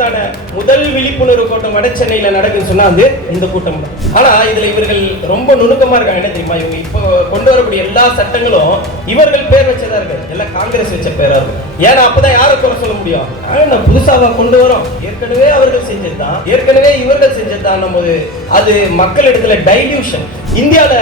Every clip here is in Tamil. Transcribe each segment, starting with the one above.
குறித்தான முதல் விழிப்புணர்வு கூட்டம் வட சென்னையில நடக்குதுன்னு சொன்னா அது இந்த கூட்டம் தான். ஆனா இதுல இவர்கள் ரொம்ப நுணுக்கமா இருக்காங்க. என்ன தெரியுமா, இவங்க இப்போ கொண்டு வரக்கூடிய எல்லா சட்டங்களும் இவர்கள் பேர் வச்சதா இருக்கு, எல்லாம் காங்கிரஸ் வச்ச பேரா இருக்கும். ஏன்னா அப்பதான் யாரை குறை சொல்ல முடியும்? நான் புதுசாவா கொண்டு வரோம், ஏற்கனவே அவர்கள் செஞ்சதுதான், ஏற்கனவே இவர்கள் செஞ்சதுதான். போது அது மக்கள் இடத்துல டைல்யூஷன். இந்தியால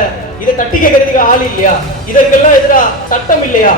இதை தட்டி கேட்கறதுக்கு ஆள் இல்லையா? இதற்கெல்லாம் எதிராக சட்டம் இல்லையா?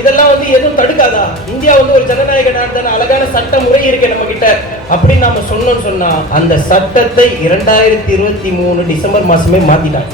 இதெல்லாம் எதுவும் தடுக்காதா? இந்தியா ஒரு ஜனநாயக நாடு தானே, அழகான சட்ட முறை இருக்கு நம்ம கிட்ட அப்படின்னு நாம சொன்னா அந்த சட்டத்தை 2023 டிசம்பர் மாசமே மாத்திட்டாங்க.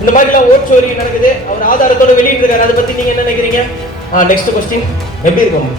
இந்த மாதிரி எல்லாம் ஓட்சோரி நடக்குது, அவர் ஆதாரத்தோட வெளியிட்டு இருக்காரு. அதை பத்தி நீங்க என்ன நினைக்கிறீங்க? நெக்ஸ்ட் கொஸ்டின் எப்படி இருக்கும்?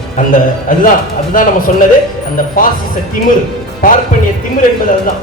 அதுதான் நம்ம சொன்னது, அந்த பாசிச திமிர், பார்ப்பனிய திமிர் என்பது அதுதான்.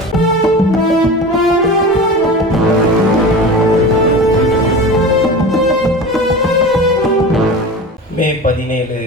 மே 17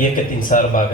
இயக்கத்தின் சார்பாக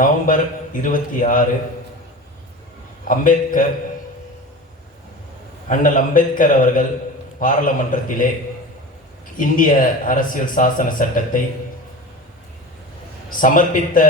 நவம்பர் 26 அண்ணல் அம்பேத்கர் அவர்கள் பாராளுமன்றத்திலே இந்திய அரசியல் சாசன சட்டத்தை சமர்ப்பித்த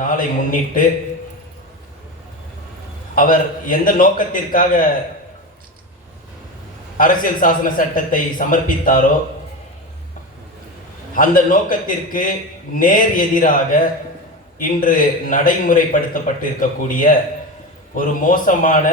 நாளை முன்னிட்டு அவர் எந்த நோக்கத்திற்காக அரசியல் சாசன சட்டத்தை சமர்ப்பித்தாரோ அந்த நோக்கத்திற்கு நேர் எதிராக இன்று நடைமுறைப்படுத்தப்பட்டிருக்கக்கூடிய ஒரு மோசமான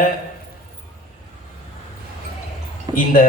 இந்த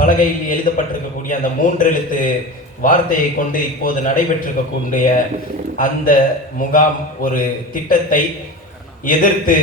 பலகையில் எழுதப்பட்டிருக்கக்கூடிய அந்த 3 எழுத்து வார்த்தையை கொண்டு இப்போது நடைபெற்றிருக்கக்கூடிய அந்த முகாம் ஒரு திட்டத்தை எதிர்த்து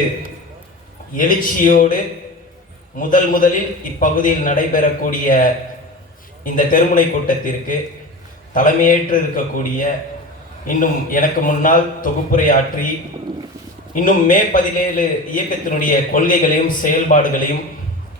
எழுச்சியோடு முதலில் இப்பகுதியில் நடைபெறக்கூடிய இந்த தெருமுனை கூட்டத்திற்கு தலைமையேற்று இருக்கக்கூடிய, இன்னும் எனக்கு முன்னால் தொகுப்புரையாற்றி இன்னும் மே 17 இயக்கத்தினுடைய கொள்கைகளையும் செயல்பாடுகளையும்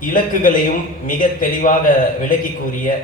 இலக்குகளையும் மிக தெளிவாக விளக்கி கூறிய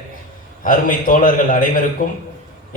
அருமை தோழர்கள் அனைவருக்கும்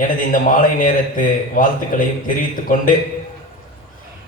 எனது இந்த மாலை நேரத்து வாழ்த்துக்களையும் தெரிவித்துக் கொண்டு,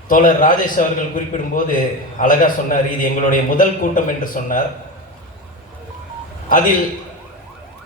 தோழர் ராஜேஷ் அவர்கள் குறிப்பிடும்போது அழகா சொன்னார், இது எங்களுடைய முதல் கூட்டம் என்று சொன்னார். அதில்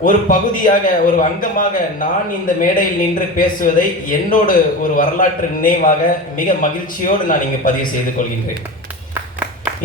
ஒரு பகுதியாக, ஒரு அங்கமாக நான் இந்த மேடையில் நின்று பேசுவதை என்னோடு ஒரு வரலாற்று நினைவாக மிக மகிழ்ச்சியோடு நான் இங்கு பதிவு செய்து கொள்கின்றேன்.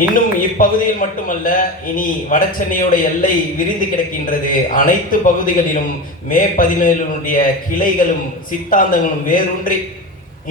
இன்னும் இப்பகுதியில் மட்டுமல்ல, இனி வட சென்னையோட எல்லை விரிந்து கிடக்கின்றது. அனைத்து பகுதிகளிலும் மே 17 கிளைகளும் சித்தாந்தங்களும் வேரூன்றி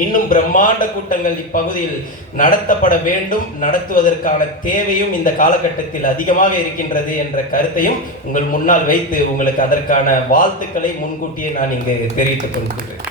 இன்னும் பிரம்மாண்ட கூட்டங்கள் இப்பகுதியில் நடத்தப்பட வேண்டும், நடத்துவதற்கான தேவையும் இந்த காலகட்டத்தில் அதிகமாக இருக்கின்றது என்ற கருத்தையும் உங்கள் முன்னால் வைத்து உங்களுக்கு அதற்கான வாழ்த்துக்களை முன்கூட்டியே நான் இங்கு தெரிவித்துக் கொள்கிறேன்.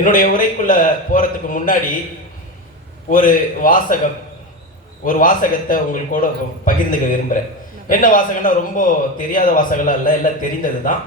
என்னுடைய உரைக்குள்ள போறதுக்கு முன்னாடி ஒரு வாசகத்தை உங்களுக்கூட பகிர்ந்துக்க விரும்புகிறேன். என்ன வாசகம்னா ரொம்ப தெரியாத வாசகம்லாம் இல்லை, எல்லாம் தெரிந்தது தான்.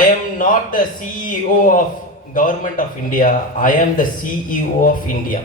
I am not the CEO of Government of India, I am the CEO of India,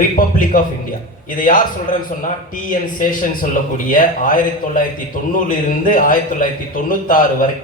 Republic of India. இதை யார் சொல்றேன்னு சொன்னா TN சேஷன் சொல்லக்கூடிய 1990 இருந்து 1996 வரை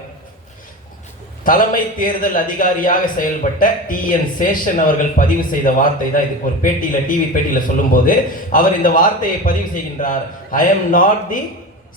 தலைமை தேர்தல் அதிகாரியாக செயல்பட்ட TN சேஷன் அவர்கள் பதிவு செய்த வார்த்தை தான். இதுக்கு ஒரு பேட்டியில, டிவி பேட்டியில சொல்லும்போது அவர் இந்த வார்த்தையை பதிவு செய்கின்றார். I am not the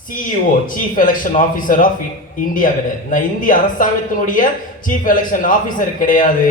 CEO, Chief Election Officer of India கிடையாது. நான் இந்திய அரசாங்கத்தினுடைய Chief Election Officer கிடையாது.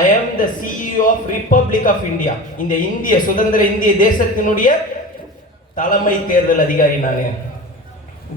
I am the CEO of Republic of India. இந்த இந்திய சுதந்திர இந்திய தேசத்தினுடைய தலைமை தேர்தல் அதிகாரி நானு.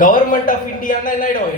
கவர்மெண்ட் ஆஃப் இந்தியான்னா என்ன ஆயிடும்?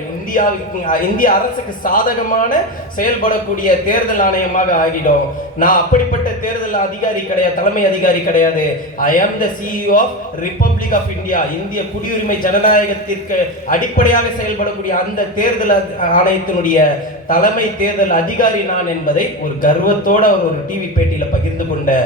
இந்திய அரசுக்கு சாதகமான செயல்படக்கூடிய தேர்தல் ஆணையமாக ஆகிடும். நான் அப்படிப்பட்ட தேர்தல் அதிகாரி கிடையாது, தலைமை அதிகாரி கிடையாது. I am the CEO of republic of India. இந்திய குடியுரிமை ஜனநாயகத்திற்கு அடிப்படையாக செயல்படக்கூடிய அந்த தேர்தல் ஆணையத்தினுடைய தலைமை தேர்தல் அதிகாரி நான் என்பதை ஒரு கர்வத்தோட ஒரு டிவி பேட்டியில பகிர்ந்து கொண்ட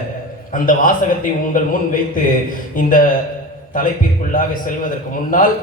அந்த வாசகத்தை உங்கள் முன் வைத்து இந்த தலைப்பிற்குள்ளாக செல்வதற்கு முன்னால்,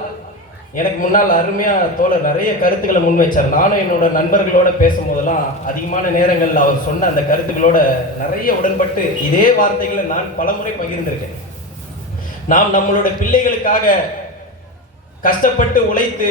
எனக்கு முன்னால் அருமையாக தோழர் நிறைய கருத்துக்களை முன் வச்சார். நானும் என்னோட நண்பர்களோட பேசும்போதெல்லாம் அதிகமான நேரங்களில் அவர் சொன்ன அந்த கருத்துக்களோட நிறைய உடன்பட்டு இதே வார்த்தைகளை நான் பலமுறை பகிர்ந்திருக்கேன். நாம் நம்மளோட பிள்ளைகளுக்காக கஷ்டப்பட்டு உழைத்து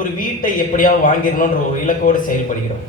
ஒரு வீட்டை எப்படியாவது வாங்கிடணுன்ற ஒரு இலக்கோடு செயல்படுகிறோம்.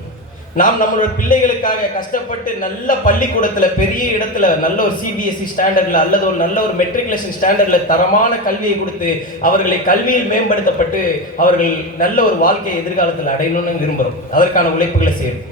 நாம் நம்மளோட பிள்ளைகளுக்காக கஷ்டப்பட்டு நல்ல பள்ளிக்கூடத்தில் பெரிய இடத்துல நல்ல ஒரு CBSE ஸ்டாண்டர்டில் அல்லது ஒரு நல்ல ஒரு மெட்ரிகுலேஷன் ஸ்டாண்டர்டில் தரமான கல்வியை கொடுத்து அவர்களை கல்வியில் மேம்படுத்தப்பட்டு அவர்கள் நல்ல ஒரு வாழ்க்கையை எதிர்காலத்தில் அடையணும்னு விரும்புகிறோம். அதற்கான உழைப்புகளை செய்யணும்.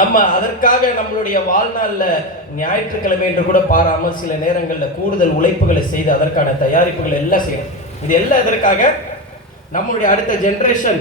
நம்ம அதற்காக நம்மளுடைய வாழ்நாளில் ஞாயிற்றுக்கிழமை என்று கூட பாராமல் சில நேரங்களில் கூடுதல் உழைப்புகளை செய்து அதற்கான தயாரிப்புகள் எல்லாம் செய்யணும். இது எல்லாம் எதற்காக? நம்மளுடைய அடுத்த ஜெனரேஷன்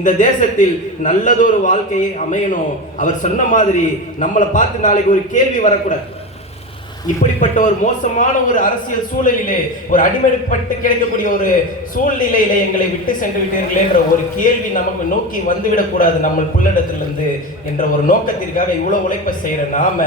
இந்த தேசத்தில் நல்லதொரு வாழ்க்கையை அமையணும். அவர் சொன்ன மாதிரி நம்மளை பார்த்து நாளைக்கு ஒரு கேள்வி வரக்கூடாது. இப்படிப்பட்ட ஒரு மோசமான ஒரு அரசியல் சூழலிலே, ஒரு அடிமைப்பட்டு கிடைக்கக்கூடிய ஒரு சூழ்நிலையிலே எங்களை விட்டு சென்று விட்டீர்களே என்ற ஒரு கேள்வி நமக்கு நோக்கி வந்துவிடக்கூடாது நம்ம புள்ளிடத்திலிருந்து என்ற ஒரு நோக்கத்திற்காக இவ்வளவு உழைப்பை செய்கிற நாம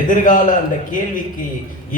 எதிர்கால அந்த கேள்விக்கு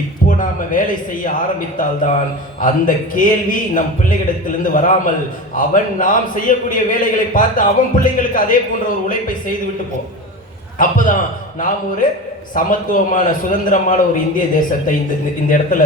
இப்போ நாம வேலை செய்ய ஆரம்பித்தால்தான் அந்த கேள்வி நம் பிள்ளைகளிடத்திலிருந்து வராமல் அவன் நாம் செய்யக்கூடிய வேலைகளை பார்த்து அவன் பிள்ளைங்களுக்கு அதே போன்ற ஒரு உழைப்பை செய்து விட்டு போ. அப்போதான் நாம் ஒரு சமத்துவமான சுதந்திரமான ஒரு இந்திய தேசத்தை இந்த இடத்துல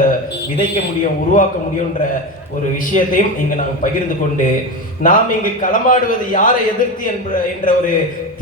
விதைக்க முடியும், உருவாக்க முடியும்ன்ற ஒரு விஷயத்தையும் இங்கு நாம் பகிர்ந்து கொண்டு, நாம் இங்கு களமாடுவது யாரை எதிர்த்து என்ற ஒரு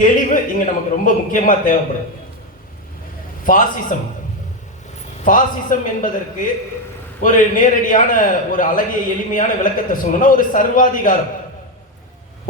தெளிவு இங்கு நமக்கு ரொம்ப முக்கியமாக தேவைப்படும். பாசிசம் என்பதற்கு ஒரு நேரடியான ஒரு அழகிய எளிமையான விளக்கத்தை சொல்லணும்னா ஒரு சர்வாதிகாரம்.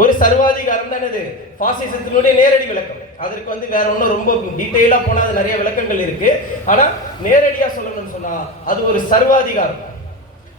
ஒரு சர்வாதிகாரம் தான் இது பாசிசத்தினுடைய நேரடி விளக்கம். அதற்கு வேற ஒன்றும் ரொம்ப டீட்டெயிலாக போனால் அது நிறைய விளக்கங்கள் இருக்கு. ஆனால் நேரடியாக சொல்லணும்னு சொன்னால் அது ஒரு சர்வாதிகாரம்.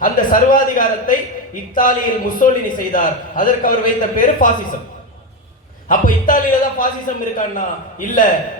அந்த சர்வாதிகாரத்தை இத்தாலியில் முசோலினி செய்தார். அதற்கு அவர் வைத்த பேரு பாசிசம். அப்போ இத்தாலியில தான் பாசிசம் இருக்கான்னா இல்ல,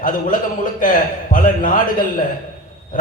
அது உலகம் முழுக்க பல நாடுகள்ல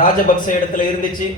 ராஜபக்ச இடத்துல இருந்துச்சு.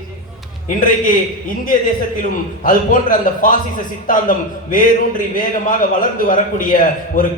இன்றைக்கு இந்திய தேசத்திலும் அது போன்ற அந்த பாசிச சித்தாந்தம் வேரூன்றி வேகமாக வளர்ந்து வரக்கூடிய ஒரு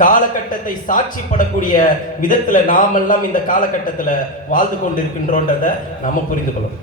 காலகட்டத்தை சாட்சிப்படக்கூடிய விதத்துல நாமெல்லாம் இந்த காலகட்டத்தில் வாழ்ந்து கொண்டிருக்கின்றோன்றத நாம புரிந்து கொள்ளும்.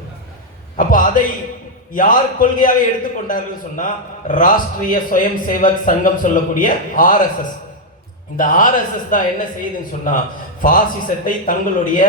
அப்ப அதை யார் கொள்கையாக எடுத்துக்கொண்டார்கள் சொன்னா ராஷ்டிரிய சுயம் சேவக் சங்கம் சொல்லக்கூடிய RSS. இந்த RSS தான் என்ன செய்யுதுன்னு சொன்னா பாசிசத்தை தங்களுடைய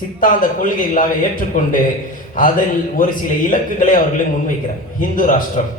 சித்தாந்த கொள்கைகளாக ஏற்றுக்கொண்டு அதில் ஒரு சில இலக்குகளை அவர்களை முன்வைக்கிறார். இந்து ராஷ்டிரம்,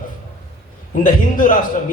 இந்த இந்து ராஷ்டிரம்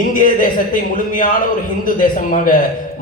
இந்திய தேசத்தை முழுமையான ஒரு இந்து தேசமாக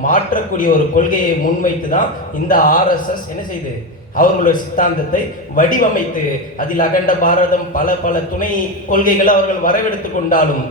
மாற்றக்கூடிய ஒரு கொள்கையை முன்வைத்து தான் இந்த RSS என்ன செய்து அவர்களுடைய சித்தாந்தத்தை வடிவமைத்து அதில் அகண்ட பாரதம் பல துணை கொள்கைகளை அவர்கள் வரவெடுத்து கொண்டாலும்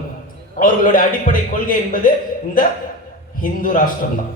அவர்களுடைய அடிப்படை கொள்கை என்பது இந்த இந்து ராஷ்டிரம் தான்.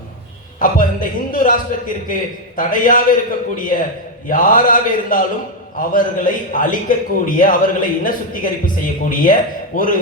அப்ப இந்த இந்து ராஷ்டிரத்திற்கு தடையாக இருக்கக்கூடிய யாராக இருந்தாலும் அவர்களை அழிக்கக்கூடிய, அவர்களை இன சுத்திகரிப்பு செய்யக்கூடிய ஒரு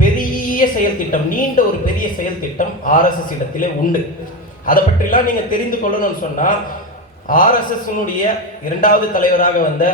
பெரிய செயல் திட்டம், நீண்ட ஒரு பெரிய செயல் திட்டம் RSS இடத்திலே உண்டு. அதை பற்றிலாம் நீங்க தெரிந்து கொள்ளணும்னு சொன்னா RSS இரண்டாவது தலைவராக வந்த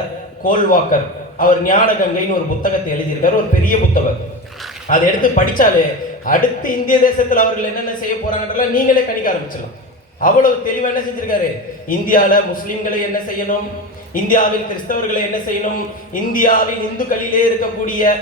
கோல்வாக்கர் அவர் ஞான கங்கைன்னு ஒரு புத்தகத்தை எழுதியிருக்காரு, ஒரு பெரிய புத்தகம். அதை எடுத்து படிச்சாலே அடுத்து இந்திய தேசத்தில் அவர்கள் என்னென்ன செய்ய போறாங்கன்றலாம் நீங்களே கணிக்க ஆரம்பிச்சிடலாம். அவ்வளவு தெளிவா என்ன செஞ்சிருக்காரு. இந்தியாவில் முஸ்லிம்களை என்ன செய்யணும், இந்தியாவில் கிறிஸ்தவர்களை என்ன செய்யணும், இந்தியாவில் இந்துக்களிலே இருக்கக்கூடிய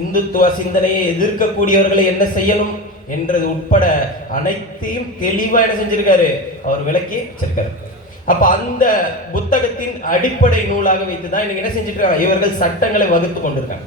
இந்துத்துவ சிந்தனையை எதிர்க்கக்கூடியவர்களை என்ன செய்யணும் என்றது உட்பட அனைத்தையும் தெளிவா என்ன செஞ்சிருக்காரு, அவர் விளக்கி வச்சிருக்காரு. அப்ப அந்த புத்தகத்தின் அடிப்படை நூலாக வைத்துதான் இன்னைக்கு என்ன செஞ்சுட்டு இருக்காங்க, இவர்கள் சட்டங்களை வகுத்து கொண்டிருக்காங்க.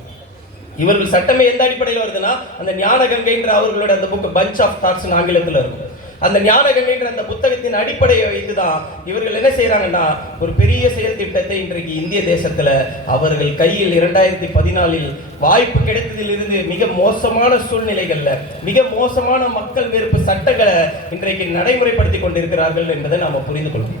இவர்கள் சட்டமே எந்த அடிப்படையில் வருதுன்னா அந்த ஞான கங்கைன்ற அவர்களோட அந்த புக் பஞ்ச் ஆஃப் தாட்ஸ் ஆங்கிலத்தில் இருக்கும். அந்த ஞான கங்கைன்ற அந்த புத்தகத்தின் அடிப்படையை வைத்துதான் இவர்கள் என்ன செய்யறாங்கன்னா ஒரு பெரிய செயல் திட்டத்தை இன்றைக்கு இந்திய தேசத்துல அவர்கள் கையில் 2014 வாய்ப்பு கிடைத்ததிலிருந்து மிக மோசமான சூழ்நிலைகள்ல மிக மோசமான மக்கள் வெறுப்பு சட்டங்களை இன்றைக்கு நடைமுறைப்படுத்தி கொண்டிருக்கிறார்கள் என்பதை நாம புரிந்து கொள்வோம்.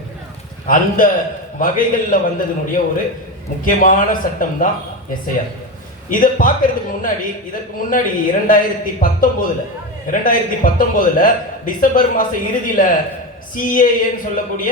அந்த வகைகளில் வந்ததனுடைய ஒரு முக்கியமான சட்டம் தான் SIR. இதை பார்க்கறதுக்கு முன்னாடி இதற்கு முன்னாடி 2019 டிசம்பர் மாச இறுதியில CAAன்னு சொல்லக்கூடிய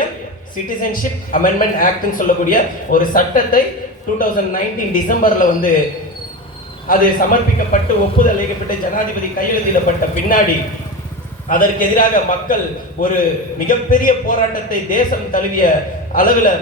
சிட்டிசன்ஷிப் அமெண்ட்மெண்ட் ஆக்ட்னு சொல்லக்கூடிய ஒரு சட்டத்தை 2019 டிசம்பர்ல அது சமர்ப்பிக்கப்பட்டு ஒப்புதல் அளிக்கப்பட்டு ஜனாதிபதி கையெழுத்திடப்பட்ட பின்னாடி அதற்கு எதிராக மக்கள் ஒரு மிகப்பெரிய போராட்டத்தை தேசம் தழுவிய அளவில்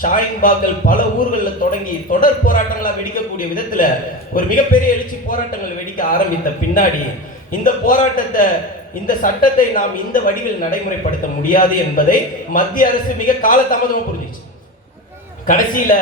ஷாயின்பாக்கள் பல ஊர்களில் தொடங்கி தொடர் போராட்டங்களாக வெடிக்கக்கூடிய விதத்துல ஒரு மிகப்பெரிய எழுச்சி போராட்டங்கள் வெடிக்க ஆரம்பித்த பின்னாடி இந்த போராட்டத்தை இந்த சட்டத்தை நாம் இந்த வடிவில் நடைமுறைப்படுத்த முடியாது என்பதை மத்திய அரசு மிக காலதாமதமா புரிஞ்சிச்சு. கடைசியில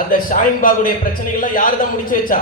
அந்த ஷாயின்பாகுடைய பிரச்சனைகள்லாம் யாரு தான் முடிச்சு வச்சா,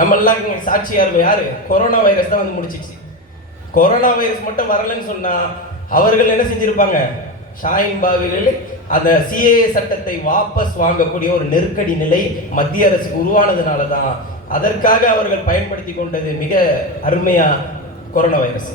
நம்ம எல்லாம் சாட்சியா இருக்கும். யாரு? கொரோனா வைரஸ் தான் முடிச்சிச்சு. கொரோனா வைரஸ் மட்டும் வரலன்னு சொன்னா அவர்கள் என்ன செஞ்சிருப்பாங்க, ஷாயின்பாகில் அந்த CAA சட்டத்தை வாபஸ் வாங்கக்கூடிய ஒரு நெருக்கடி நிலை மத்திய அரசுக்கு உருவானதுனால தான் அதற்காக அவர்கள் பயன்படுத்தி கொண்டது மிக அருமையா கொரோனா வைரஸ்.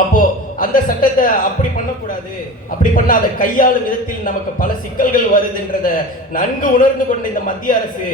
அப்போ அந்த சட்டத்தை அப்படி பண்ணக்கூடாது, அப்படி பண்ண அதை கையாளும் விதத்தில் நமக்கு பல சிக்கல்கள் வருதுன்றத நன்கு உணர்ந்து கொண்ட இந்த மத்திய அரசு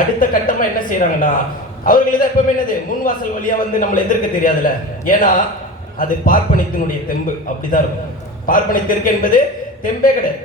அடுத்த கட்டமா என்ன செய்யறாங்கன்னா, அவர்களுக்கு தான் எப்பவுமே என்னது முன்வாசல் வழியா வந்து நம்மளை எதிர்க்க தெரியாதுல்ல. ஏன்னா அது பார்ப்பனியத்தினுடைய தெம்பு அப்படிதான் இருக்கும். பார்ப்பனியத்திற்கு என்பது தெம்பே கிடையாது.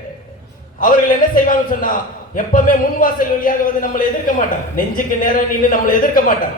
அவர்கள் என்ன செய்வாங்கன்னு சொன்னா, எப்பவுமே முன்வாசல் வழியாக வந்து நம்மளை எதிர்க்க மாட்டாங்க, நெஞ்சுக்கு நேரம் நின்று நம்மளை எதிர்க்க மாட்டாங்க.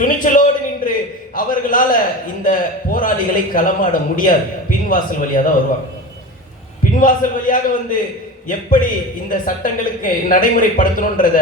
துணிச்சலோடு நின்று அவர்களால இந்த போராளிகளை களமாட முடியாது. பின்வாசல் வழியாக தான் வருவாங்க. பின்வாசல் வழியாக வந்து எப்படி இந்த சட்டங்களுக்கு நடைமுறைப்படுத்தணும்ன்றத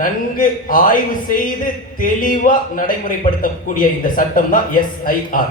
நன்கு ஆய்வு செய்து தெளிவா நடைமுறைப்படுத்தக்கூடிய இந்த சட்டம் தான் SIR,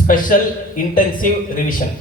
ஸ்பெஷல் இன்டென்சிவ் ரிவிஷன்.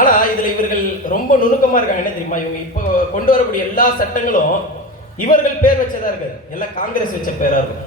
ஆனா இதுல இவர்கள் ரொம்ப நுணுக்கமா இருக்காங்க. என்ன தெரியுமா, இவங்க இப்போ கொண்டு வரக்கூடிய எல்லா சட்டங்களும் இவர்கள் பேர் வச்சதா இருக்காது, எல்லாம் காங்கிரஸ் வச்ச பேரா இருக்கும்.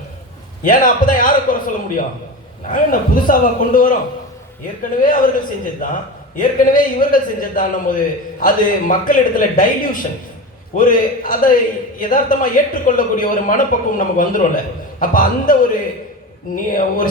ஏன்னா அப்பதான் யாரை குறை சொல்ல முடியும், நான் என்ன புதுசாவா கொண்டு வரோம், ஏற்கனவே அவர்கள் செஞ்சதுதான், ஏற்கனவே இவர்கள் செஞ்சதுதான் போது அது மக்களிடத்துல டைல்யூஷன், ஒரு அதை யதார்த்தமா ஏற்றுக்கொள்ளக்கூடிய ஒரு மனப்பக்குவம் நமக்கு வந்துடும்ல. அப்ப அந்த ஒரு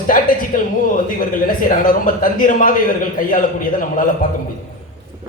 ஸ்ட்ராட்டஜிக்கல் மூவ் வந்து இவர்கள் என்ன செய்யறாங்கன்னா ரொம்ப தந்திரமாக இவர்கள் கையாளக்கூடியதை நம்மளால பார்க்க முடியும்.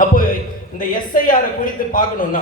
அப்போ இந்த SIR குறித்து பார்க்கணும்னா,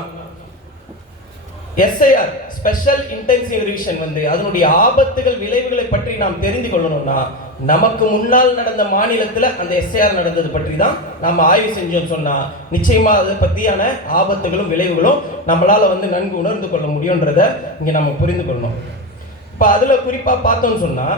SIR ஸ்பெஷல் இன்டென்சிவ் ரிவிஷன் வந்து அதனுடைய ஆபத்துகள் விளைவுகளை பற்றி நாம் தெரிந்து கொள்ளணும்னா, நமக்கு முன்னால் நடந்த மாநிலத்தில் அந்த SIR நடந்தது பற்றி தான் நாம் ஆய்வு செஞ்சோம்னு சொன்னா நிச்சயமா அதை பற்றியான ஆபத்துகளும் விளைவுகளும் நம்மளால வந்து நன்கு உணர்ந்து கொள்ள முடியும்ன்றத இங்க நம்ம புரிந்து கொள்ளணும். இப்போ அதுல குறிப்பா பார்த்தோம்னு சொன்னா,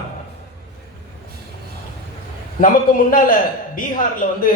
நமக்கு முன்னால பீகார்ல வந்து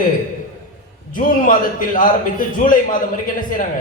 ஜூன் மாதத்தில் ஆரம்பித்து ஜூலை மாதம் வரைக்கும் என்ன செய்யறாங்க,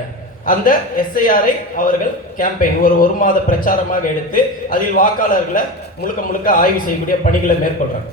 அந்த SIR-ஐ அவர்கள் கேம்பெயின் ஒரு மாத பிரச்சாரமாக எடுத்து அதில் வாக்காளர்களை முழுக்க முழுக்க ஆய்வு செய்யக்கூடிய பணிகளை மேற்கொள்றாங்க.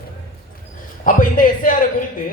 அப்ப இந்த SIR குறித்து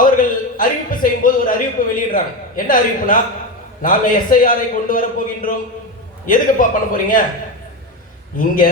அவர்கள் அறிவிப்பு செய்யும் போது ஒரு அறிவிப்பு வெளியிடுறாங்க. என்ன அறிவிப்புனா, நாங்க SIR-ஐ கொண்டு வர போகின்றோம். எதுக்குப்பா பண்ண போறீங்க, இங்க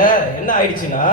என்ன ஆயிடுச்சுன்னா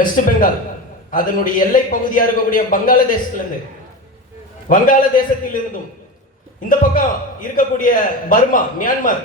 வெஸ்ட் பெங்கால் அதனுடைய எல்லை பகுதியா இருக்கக்கூடிய வங்காளதேசத்தில் இருந்தும் இந்த பக்கம் இருக்கக்கூடிய பர்மா, மியான்மர்,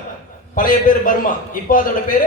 பழைய பேர் பர்மா, இப்போ அதோட பேரு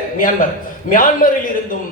மியான்மரில் இருந்தும்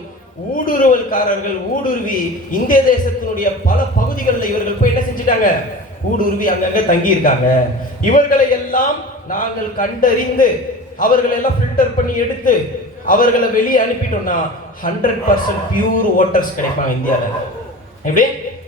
ஊடுருவல்காரர்கள் ஊடுருவி இந்திய தேசத்தினுடைய பல பகுதிகளில் இவர்கள் போய் என்ன செஞ்சுட்டாங்க, ஊடுருவி அங்கங்க தங்கி இருக்காங்க. இவர்களை எல்லாம் நாங்கள் கண்டறிந்து அவர்களை எல்லாம் ஃபில்டர் பண்ணி எடுத்து அவர்களை வெளியே அனுப்பிட்டோம்னா 100% பியூர் ஓட்டர்ஸ் கிடைப்பாங்க இந்தியாவில். எப்படி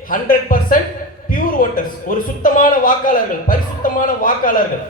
100% பியூர் ஓட்டர்ஸ், ஒரு சுத்தமான வாக்காளர்கள், பரிசுத்தமான வாக்காளர்கள்,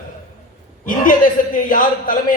இந்திய தேசத்தில் யார் தலைமை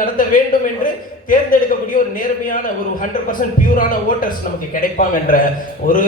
நடத்த வேண்டும் என்று தேர்ந்தெடுக்கக்கூடிய ஒரு நேர்மையான ஒரு 100% பியூரான ஓட்டர்ஸ் நமக்கு கிடைப்பாங்க என்ற ஒரு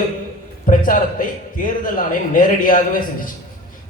பிரச்சாரத்தை தேர்தல் ஆணையம் நேரடியாகவே செஞ்சிச்சு.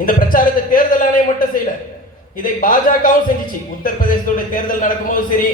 இந்த பிரச்சாரத்தை தேர்தல் ஆணையம் மட்டும் செய்யல, இதை பாஜகவும் செஞ்சிச்சு. உத்தரப்பிரதேசத்துடைய தேர்தல் நடக்கும்போது சரி,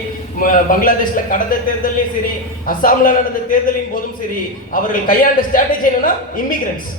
பங்களாதேஷ்ல கடந்த தேர்தலையும் சரி, அசாம்ல நடந்த தேர்தலின் போதும் சரி, அவர்கள் கையாண்ட ஸ்ட்ராட்டஜி என்னன்னா, இமிகிரன்ட்ஸ்,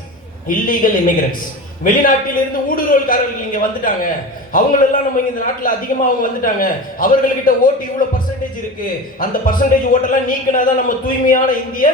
இல்லீகல் இமிகிரன்ட்ஸ், வெளிநாட்டிலிருந்து ஊடுருவல்காரர்கள் இங்க வந்துட்டாங்க, அவங்களெல்லாம் நம்ம இந்த நாட்டில் அதிகமாக அவங்க வந்துட்டாங்க, அவர்கள்கிட்ட ஓட்டு இவ்வளவு பர்சன்டேஜ் இருக்கு, அந்த பர்சன்டேஜ் ஓட்டெல்லாம் நீக்கினாதான் நம்ம தூய்மையான இந்திய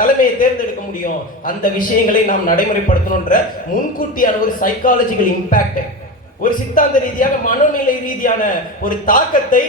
தலைமையை தேர்ந்தெடுக்க முடியும். அந்த விஷயங்களை நாம் நடைமுறைப்படுத்தணும்ன்ற முன்கூட்டியான ஒரு சைக்காலஜிக்கல் இம்பாக்ட், ஒரு சித்தாந்த ரீதியாக மனநிலை ரீதியான ஒரு தாக்கத்தை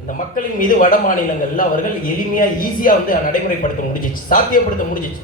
இந்த மக்களின் மீது வட மாநிலங்கள்ல அவர்கள் எளிமையா ஈஸியா வந்து நடைமுறைப்படுத்த முடிஞ்சிச்சு, சாத்தியப்படுத்த முடிஞ்சிச்சு.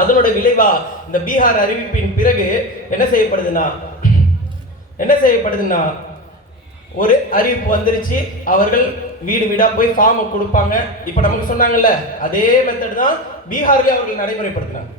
அதனோட விளைவா இந்த பீகார் அறிவிப்பின் பிறகு என்ன செய்யப்படுதுன்னா ஒரு அறிவிப்பு வந்துருச்சு. அவர்கள் வீடு வீடா போய் ஃபார்ம் கொடுப்பாங்க. இப்ப நமக்கு சொன்னாங்கல்ல, அதே மெத்தட் தான் பீகார்லயே அவர்கள் நடைமுறைப்படுத்தினாங்க.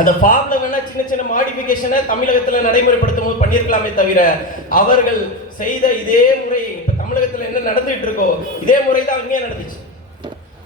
அந்த ஃபார்ம்ல வேணா சின்ன சின்ன மாடிஃபிகேஷனை தமிழகத்தில் நடைமுறைப்படுத்தும் போது பண்ணியிருக்கலாமே தவிர, அவர்கள் செய்த இதே முறை இப்ப தமிழகத்தில் என்ன நடந்துட்டு இருக்கோ இதே முறை தான் அங்கேயே நடந்துச்சு.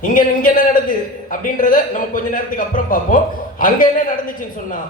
இங்க என்ன நடந்து அப்படின்றத நம்ம கொஞ்ச நேரத்துக்கு அப்புறம் பார்ப்போம். அங்க என்ன நடந்துச்சுன்னு சொன்னா,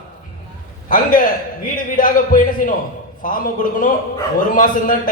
அங்க வீடு வீடாக போய் என்ன செய்யணும், ஃபார்மை கொடுக்கணும். ஒரு மாசம் தான்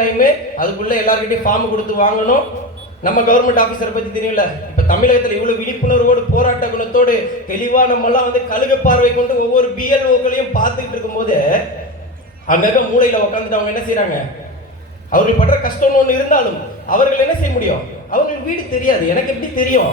டைமு, அதுக்குள்ள எல்லார்கிட்டையும் ஃபார்ம் கொடுத்து வாங்கணும். நம்ம கவர்மெண்ட் ஆபீசரை பத்தி தெரியல, இப்ப தமிழகத்தில் இவ்வளவு விழிப்புணர்வோடு போராட்ட குணத்தோடு தெளிவா நம்ம எல்லாம் வந்து கழுகு பார்வை கொண்டு ஒவ்வொரு BLO-களையும் பார்த்துட்டு இருக்கும் போது அங்கங்க மூளையில உட்காந்துட்டு அவங்க என்ன செய்யறாங்க, அவர்கள் படுற கஷ்டம்னு ஒன்று இருந்தாலும் அவர்கள் என்ன செய்ய முடியும், அவங்களுக்கு வீடு தெரியாது, எனக்கு எப்படி தெரியும்,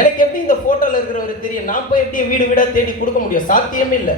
எனக்கு எப்படி இந்த போட்டோல இருக்கிறவரு தெரியும், நான் போய் எப்படி வீடு வீடா தேடி கொடுக்க முடியும், சாத்தியமே இல்லை.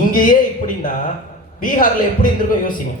இங்கேயே இப்படின்னா பீகார்ல எப்படி இருந்திருக்கும் யோசிங்க.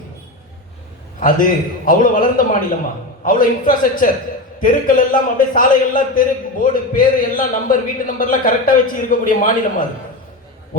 அது அவ்வளவு வளர்ந்த மாநிலமா, அவ்வளவு இன்ஃப்ராஸ்ட்ரக்சர் தெருக்கள் எல்லாம் அப்படியே சாலைகள்லாம் தெரு போர்டு பேரு எல்லாம் நம்பர் வீட்டு நம்பர்லாம் கரெக்டாக வச்சு இருக்கக்கூடிய மாநிலம் அது.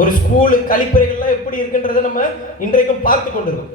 ஒரு ஸ்கூலு கழிப்பறைகள்லாம் எப்படி இருக்குன்றதை நம்ம இன்றைக்கும் பார்த்து கொண்டிருக்கோம்.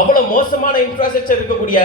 அவ்வளோ மோசமான இன்ஃப்ராஸ்ட்ரக்சர் இருக்கக்கூடிய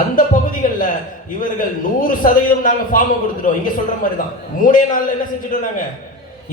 அந்த பகுதிகளில் இவர்கள் 100% நாங்கள் ஃபார்மை கொடுத்துட்டோம். இங்கே சொல்கிற மாதிரி தான் 3 நாளில் என்ன செஞ்சுட்டோம், நாங்கள்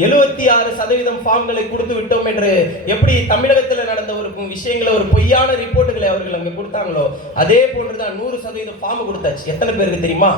76% ஃபார்ம்களை கொடுத்து விட்டோம் என்று எப்படி தமிழகத்தில் நடந்த ஒரு விஷயங்களை, ஒரு பொய்யான ரிப்போர்ட்டுகளை அவர்கள் அங்கே கொடுத்தாங்களோ அதே போன்றுதான் 100% ஃபார்ம் கொடுத்தாச்சு. எத்தனை பேருக்கு தெரியுமா?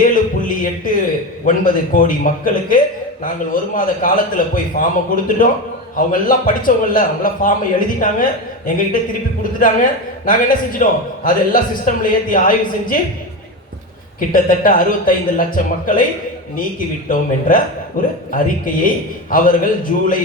7.89 கோடி மக்களுக்கு நாங்கள் 1 மாத காலத்தில் போய் ஃபார்மை கொடுத்துட்டோம். அவங்க எல்லாம் படித்தவங்கள அவங்களாம் ஃபார்மை எழுதிட்டாங்க, எங்ககிட்ட திருப்பி கொடுத்துட்டாங்க. நாங்கள் என்ன செஞ்சிட்டோம், அதெல்லாம் சிஸ்டமில் ஏற்றி ஆய்வு செஞ்சு கிட்டத்தட்ட 65 லட்சம் மக்களை நீக்கிவிட்டோம் என்ற ஒரு அறிக்கையை அவர்கள் ஜூலை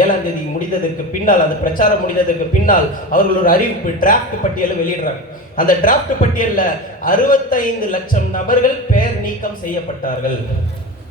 7ஆம் தேதி முடிந்ததற்கு பின்னால், அந்த பிரச்சாரம் முடிந்ததற்கு பின்னால் அவர்கள் ஒரு அறிவிப்பு டிராஃப்ட் பட்டியலை வெளியிடுறாங்க. அந்த டிராஃப்ட் பட்டியலில் 65 லட்சம் நபர்கள் பெயர் நீக்கம் செய்யப்பட்டார்கள்.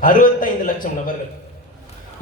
65 லட்சம் நபர்கள்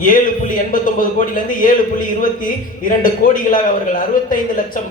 7.89 கோடியிலிருந்து 7.22 கோடிகளாக அவர்கள் 65 லட்சம்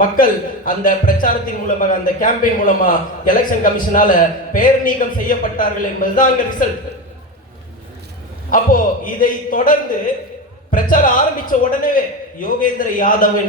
மக்கள் அந்த பிரச்சாரத்தின் மூலமாக, அந்த கேம்பெயின் மூலமா எலெக்ஷன் கமிஷனால பெயர் நீக்கம் செய்யப்பட்டார்கள் என்பதுதான் அங்க ரிசல்ட். அப்போ இதை தொடர்ந்து பிரச்சாரம் ஆரம்பிச்ச உடனே யோகேந்திர யாதவ்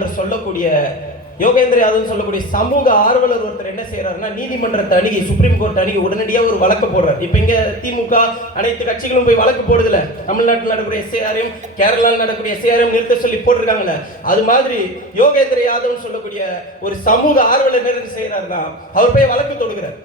சொல்லக்கூடிய சமூக ஆர்வலர் ஒருத்தர் என்ன செய்யறாருன்னா, நீதிமன்றத்தை அணுகி, சுப்ரீம் கோர்ட் அணுகி உடனடியாக ஒரு வழக்கு போடுறாரு. இப்ப இங்க திமுக அனைத்து கட்சிகளும் போய் வழக்கு போடுதுல, தமிழ்நாட்டில் நடக்கக்கூடிய எஸ்ஐஆரையும் கேரளாவில் நடக்கக்கூடிய எஸ்ஐஆரையும் நிறுத்த சொல்லி போட்டிருக்காங்கல்ல, அது மாதிரி யோகேந்திர யாதவ் சொல்லக்கூடிய ஒரு சமூக ஆர்வலர் என்ன செய்யறாருன்னா, அவர் போய் வழக்கு தொடுக்கிறார்.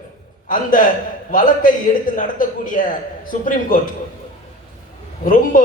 அந்த வழக்கை எடுத்து நடத்தக்கூடிய சுப்ரீம் கோர்ட் ரொம்ப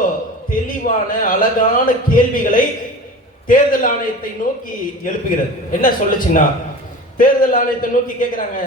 தெளிவான அழகான கேள்விகளை தேர்தல் ஆணையத்தை நோக்கி எழுப்புகிறது. என்ன சொல்லுச்சுன்னா, தேர்தல் ஆணையத்தை நோக்கி கேட்கிறாங்க,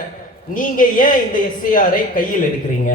நீங்க ஏன் இந்த எஸ்ஐஆரை கையில் எடுக்கிறீங்க?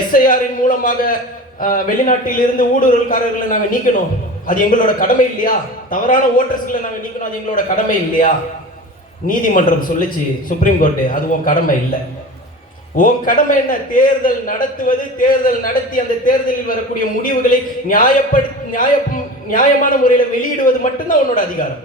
எஸ்ஐஆரின் மூலமாக வெளிநாட்டில் இருந்து ஊடுருவல்காரர்களை நாங்கள் நீக்கணும், அது எங்களோட கடமை இல்லையா? தவறான ஓட்டர்ஸ்களை நாங்கள் நீக்கணும், அது எங்களோட கடமை இல்லையா? நீதிமன்றம் சொல்லிச்சு, சுப்ரீம் கோர்ட்டு, அது உன் கடமை இல்லை. உன் கடமை என்ன? தேர்தல் நடத்துவது, தேர்தல் நடத்தி அந்த தேர்தலில் வரக்கூடிய முடிவுகளை நியாயமான முறையில் வெளியிடுவது மட்டும்தான் உன்னோட அதிகாரம்.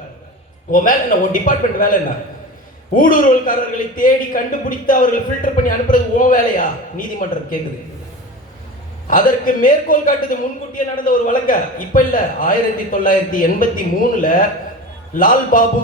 உன் வேலை என்ன? உன் டிபார்ட்மெண்ட் வேலை என்ன? ஊடுருவல்காரர்களை தேடி கண்டுபிடித்து அவர்கள் ஃபில்டர் பண்ணி அனுப்புறது உன் வேலையா? நீதிமன்றம் கேட்குது. அதற்கு மேற்கோள் காட்டுது முன்கூட்டியே நடந்த ஒரு வழக்க. இப்ப இல்ல, 1983 லால் பாபு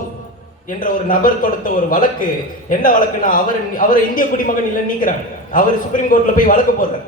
என்ற ஒரு நபர் தொடுத்த ஒரு வழக்கு. என்ன வழக்குன்னா, அவரை இந்திய குடிமகன் இல்லை நீக்கிறாங்க. அவர் சுப்ரீம் கோர்ட்ல போய் வழக்கு போடுறார்.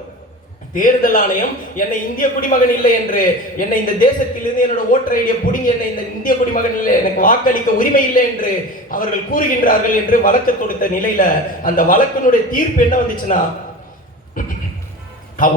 தேர்தல் ஆணையம் என்னை இந்திய குடிமகன் இல்லை என்று, என்னை இந்த தேசத்திலிருந்து என்னோட ஓட்டர் ஐடியை பிடிங்கி என்னை இந்த இந்திய குடிமகன் இல்லை, எனக்கு வாக்களிக்க உரிமை இல்லை என்று அவர்கள் கூறுகின்றார்கள் என்று வழக்கு தொடுத்த நிலையில அந்த வழக்கினுடைய தீர்ப்பு என்ன வந்துச்சுன்னா,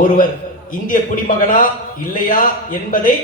ஒருவர் இந்திய குடிமகனா இல்லையா என்பதை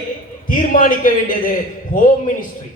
தீர்மானிக்க வேண்டியது ஹோம் மினிஸ்ட்ரி.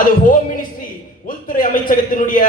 அது ஹோம் மினிஸ்ட்ரி, உள்துறை அமைச்சகத்தினுடைய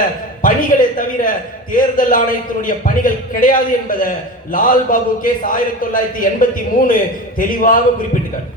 பணிகளை தவிர தேர்தல் ஆணையத்தினுடைய பணிகள் கிடையாது என்பதை லால் பாபு கேஸ் 1983 தெளிவாக குறிப்பிட்டார்.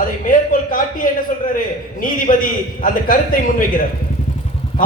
அதை மேற்கோள் காட்டி என்ன சொல்றாரு நீதிபதி, அந்த கருத்தை முன்வைக்கிறார்.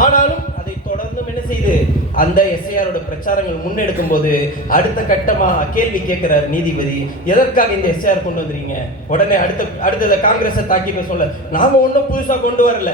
ஆனாலும் அதை தொடர்ந்து என்ன செய்து அந்த எஸ்ஐஆரோட பிரச்சாரங்கள் முன்னெடுக்கும் போது அடுத்த கட்டமா கேள்வி கேட்கிறார் நீதிபதி, எதற்காக இந்த எஸ்ஐஆர் கொண்டு வந்துறீங்க? உடனே அடுத்த காங்கிரஸை தாக்கி சொல்ல, நாம ஒன்றும் புதுசா கொண்டு வரல,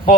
இப்போ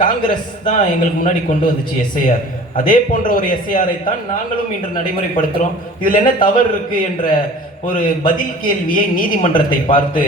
காங்கிரஸ் தான் எங்களுக்கு முன்னாடி கொண்டு வந்துச்சு எஸ்ஐஆர், அதே போன்ற ஒரு எஸ்ஐஆரை தான் நாங்களும் இன்று நடைமுறைப்படுத்துறோம், இதுல என்ன தவறு இருக்கு என்ற ஒரு பதில் கேள்வியை நீதிமன்றத்தை பார்த்து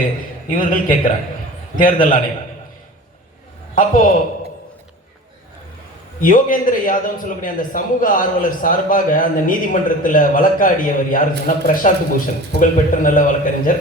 இவர்கள் கேட்கிறாங்க, தேர்தல் ஆணையம். அப்போ யோகேந்திர யாதவ் சொல்லக்கூடிய அந்த சமூக ஆர்வலர் சார்பாக அந்த நீதிமன்றத்தில் வழக்காடியவர் யாருன்னு சொன்னா பிரசாந்த் பூஷன், புகழ்பெற்ற நல்ல வழக்கறிஞர்,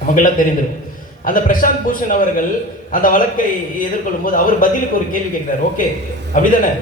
நமக்கெல்லாம் தெரிந்திருக்கும். அந்த பிரசாந்த் பூஷன் அவர்கள் அந்த வழக்கை எதிர்கொள்ளும் போது அவர் பதிலுக்கு ஒரு கேள்வி கேட்கிறார். ஓகே, அப்படிதானே?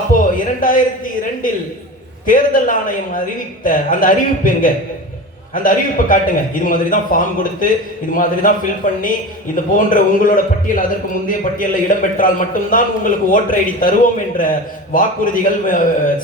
அப்போ 2002 தேர்தல் ஆணையம் அறிவித்த அந்த அறிவிப்பு எங்க? அந்த அறிவிப்பை காட்டுங்க. இது மாதிரி தான் ஃபார்ம் கொடுத்து, இது மாதிரி தான் ஃபில் பண்ணி, இது போன்ற உங்களோட பட்டியல் அதற்கு முந்தைய பட்டியலில் இடம்பெற்றால் மட்டும்தான் உங்களுக்கு ஓட்டர் ஐடி தருவோம் என்ற வாக்குறுதிகள்,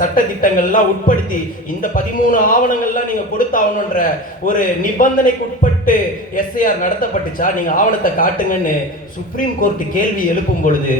சட்ட திட்டங்கள்லாம் உட்படுத்தி இந்த 13 ஆவணங்கள்லாம் நீங்க கொடுத்தாகணுன்ற ஒரு நிபந்தனைக்கு உட்பட்டு எஸ்ஐஆர் நடத்தப்பட்டுச்சா? நீங்க ஆவணத்தை காட்டுங்கன்னு சுப்ரீம் கோர்ட் கேள்வி எழுப்பும் பொழுது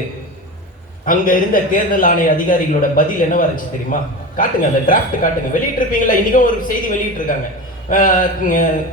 அங்க இருந்த தேர்தல் ஆணைய அதிகாரிகளோட பதில் என்னவா இருந்துச்சு தெரியுமா? காட்டுங்க, அந்த டிராஃப்ட் காட்டுங்க. வெளியிட்டு இருப்பீங்களா? இன்னைக்கும் ஒரு செய்தி வெளியிட்டு இருக்காங்க.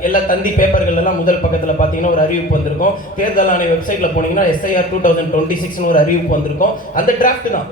எல்லா தந்தி பேப்பர்கள் எல்லாம் முதல் பக்கத்தில் பார்த்தீங்கன்னா ஒரு அறிவிப்பு வந்திருக்கும். தேர்தல் ஆணைய வெப்சைட்ல போனீங்கன்னா SIR 2026 ஒரு அறிவிப்பு வந்திருக்கும். அந்த டிராஃப்ட் தான்.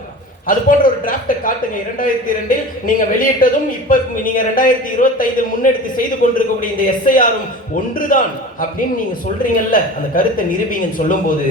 அது போன்ற ஒரு டிராப்டை காட்டுங்க. 2002 நீங்க வெளியிட்டதும் இப்ப நீங்க 2025 முன்னெடுத்து செய்து கொண்டிருக்கக்கூடிய இந்த எஸ்ஐஆரும் ஒன்றுதான் அப்படின்னு நீங்க சொல்றீங்கல்ல, அந்த கருத்தை நிரூபிங்கன்னு சொல்லும்போது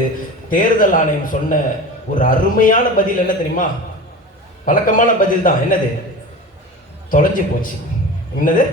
தேர்தல் ஆணையம் சொன்ன ஒரு அருமையான பதில் என்ன தெரியுமா? வழக்கமான பதில் தான். என்னது? தொலைஞ்சு போச்சு. என்னது?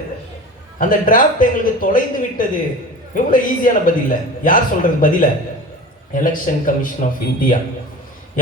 அந்த டிராப்ட் எங்களுக்கு தொலைந்து விட்டது. எவ்வளவு ஈஸியான பதில். யார் சொல்றது பதில? Election commission of India.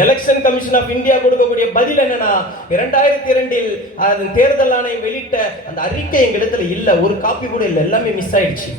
Election commission of India கொடுக்கக்கூடிய பதில் என்னன்னா, 2002 அது தேர்தல் ஆணையம் வெளியிட்ட அந்த அறிக்கை எங்க இடத்துல இல்ல, ஒரு காப்பி கூட இல்லை, எல்லாமே மிஸ் ஆயிடுச்சு.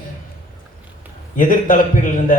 எதிர்த்தரப்பில் இருந்த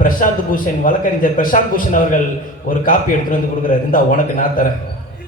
பிரசாந்த் பூஷன், வழக்கறிஞர் பிரசாந்த் பூஷன் அவர்கள் ஒரு காப்பி எடுத்துட்டு வந்து கொடுக்குறாரு. இருந்தா உனக்கு நான் தரேன்,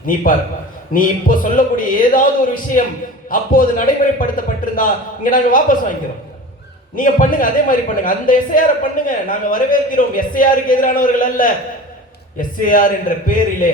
நீ பாரு, நீ இப்போ சொல்லக்கூடிய ஏதாவது ஒரு விஷயம் அப்போது நடைமுறைப்படுத்தப்பட்டிருந்தா இங்க நாங்க வாபஸ் வாங்கிக்கிறோம், நீங்க பண்ணுங்க, அதே மாதிரி பண்ணுங்க, அந்த எஸ்ஐஆர் பண்ணுங்க, நாங்க வரவேற்கிறோம். எஸ்ஐஆருக்கு எதிரானவர்கள் அல்ல. எஸ்ஐஆர் என்ற பேரிலே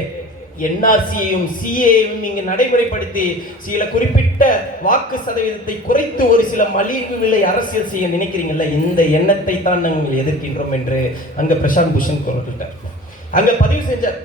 என்ஆர்சியையும் சிஏயும் நீங்க நடைமுறைப்படுத்தி சில குறிப்பிட்ட வாக்கு சதவீதத்தை குறைத்து ஒரு சில மலிவு விலை அரசியல் செய்ய நினைக்கிறீங்கல்ல, இந்த எண்ணத்தை தான் நாங்கள் எதிர்க்கின்றோம் என்று அங்க பிரசாந்த் பூஷன் குறிப்பிட்டார், அங்க பதிவு செஞ்சார்.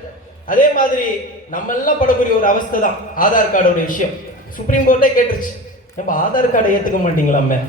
அதே மாதிரி நம்ம எல்லாம் படக்கூடிய ஒரு அவஸ்தை தான் ஆதார் கார்டோட விஷயம். சுப்ரீம் கோர்ட்டே கேட்டுருச்சு, நம்ம ஆதார் கார்டை ஏத்துக்க மாட்டீங்களாமே,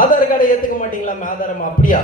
ஆதார் கார்டை ஏத்துக்க மாட்டீங்களாமே, ஆதாரமா? அப்படியா?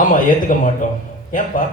ஆமா, ஏத்துக்க மாட்டோம். ஏன்பா?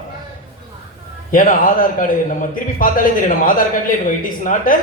ஏன்னா ஆதார் கார்டு நம்ம திருப்பி பார்த்தாலே தெரியும், நம்ம ஆதார் கார்டுல இருக்கும், it is not a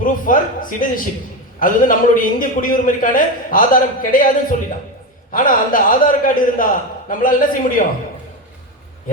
proof for citizenship. அது வந்து நம்மளுடைய இந்திய குடியுரிமைக்கான ஆதாரம் கிடையாதுன்னு சொல்லிட்டான். ஆனா அந்த ஆதார் கார்டு இருந்தா நம்மளால என்ன செய்ய முடியும்?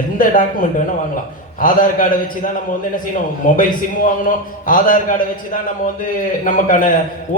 எந்த டாக்குமெண்ட் வேணா வாங்கலாம். ஆதார் கார்டை வச்சு தான் நம்ம வந்து என்ன செய்யணும்? மொபைல் சிம் வாங்கணும். ஆதார் கார்டை வச்சு தான் நம்ம வந்து நமக்கான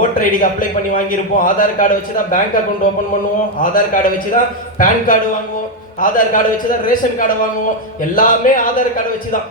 ஓட்டர் ஐடிக்கு அப்ளை பண்ணி வாங்கியிருப்போம். ஆதார் கார்டை வச்சு தான் பேங்க் அக்கௌண்ட் ஓப்பன் பண்ணுவோம். ஆதார் கார்டை வச்சு தான் பேன் கார்டு வாங்குவோம். ஆதார் கார்டை வச்சு தான் ரேஷன் கார்டை வாங்குவோம். எல்லாமே ஆதார் கார்டை வச்சு தான்.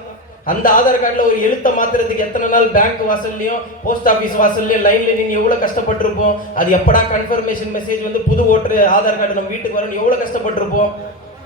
அந்த ஆதார் கார்டில் ஒரு எழுத்தை மாத்துறதுக்கு எத்தனை நாள் பேங்க் வாசல்லையும் போஸ்ட் ஆஃபீஸ் வாசல்லையும் லைன்ல நீங்கள் எவ்வளோ கஷ்டப்பட்டிருப்போம். அது எப்படா கன்ஃபர்மேஷன் மெசேஜ் வந்து புது ஓட்டர் ஆதார் கார்டு நம்ம வீட்டுக்கு வரணும், எவ்வளோ கஷ்டப்பட்டிருப்போம்,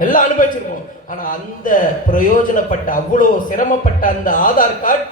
எல்லாம் அனுபவிச்சிருப்போம். ஆனா அந்த பிரயோஜனப்பட்ட அவ்வளோ சிரமப்பட்ட அந்த ஆதார் கார்டு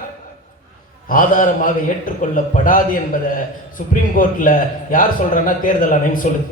ஆதாரமாக ஏற்றுக்கொள்ளப்படாது என்பதை சுப்ரீம் கோர்ட்ல யார் சொல்றான்னா தேர்தல் ஆணையம் சொல்லுது.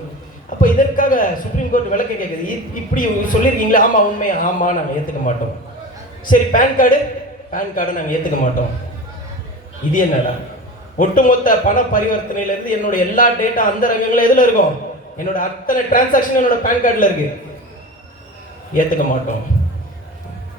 அப்போ இதற்காக சுப்ரீம் கோர்ட் விளக்க கேட்குது, இப்படி சொல்லியிருக்கீங்களா? ஆமா, உண்மையா? ஆமா, நாங்கள் ஏற்றுக்க மாட்டோம். சரி, பேன் கார்டு நாங்கள் ஏற்றுக்க மாட்டோம். இது என்னடா? ஒட்டுமொத்த பண பரிவர்த்தனையிலிருந்து என்னோட எல்லா டேட்டா அந்த ரகங்களும் எதுல இருக்கும்? என்னோட அத்தனை டிரான்சாக்ஷன் என்னோட பேன் கார்டில் இருக்கு, ஏற்றுக்க மாட்டோம்.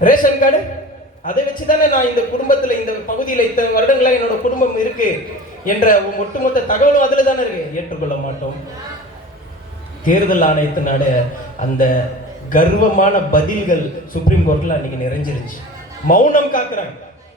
ரேஷன் கார்டு அதை வச்சு தானே நான் இந்த குடும்பத்தில் இந்த பகுதியில் இத்தனை வருடங்களாக என்னோட குடும்பம் இருக்கு என்ற ஒட்டுமொத்த தகவலும் அதில் தானே இருக்கு, ஏற்றுக்கொள்ள மாட்டோம். தேர்தல் ஆணையத்தினால அந்த கர்வமான பதில்கள் சுப்ரீம் கோர்ட்ல அன்னைக்கு நிறைஞ்சிருச்சு. மௌனம் காக்குறாங்க.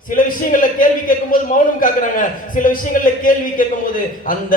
சில விஷயங்கள்ல கேள்வி கேட்கும் போது மௌனம் காக்குறாங்க, சில விஷயங்கள்ல கேள்வி கேட்கும் போது அந்த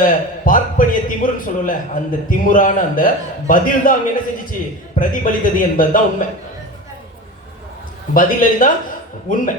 பார்ப்பனிய திமுருன்னு சொல்லல, அந்த திமுறான அந்த பதில் தான் அங்க என்ன செஞ்சிச்சு? பிரதிபலித்தது என்பதுதான் உண்மை. பதில் தான் உண்மை.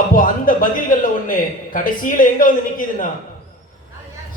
அப்போ அந்த பதில்கள்ல ஒண்ணு கடைசியில எங்க வந்து நிக்குதுன்னா,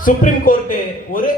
சுப்ரீம் கோர்ட் ஒரு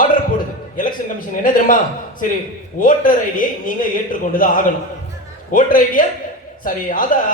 ஆர்டர் போடுது. எலெக்ஷன் கமிஷன் என்ன தெரியுமா? சரி, ஓட்டர் ஐடியை நீங்க ஏற்றுக்கொண்டுதான் ஆகணும். ஓட்டர் ஐடியை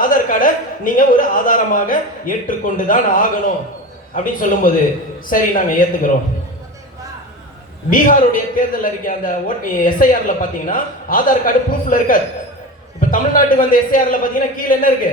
ஆதார் கார்டை நீங்க ஒரு ஆதாரமாக ஏற்றுக்கொண்டுதான் ஆகணும் அப்படின்னு சொல்லும்போது சரி நாங்க ஏத்துக்கிறோம். பீகாருடைய தேர்தல் அறிக்கை அந்த எஸ்ஐஆர்ல பாத்தீங்கன்னா ஆதார் கார்டு ப்ரூஃப்ல இருக்காது. இப்ப தமிழ்நாட்டுக்கு வந்த எஸ்ஐஆர்ல பாத்தீங்கன்னா கீழே என்ன இருக்கு?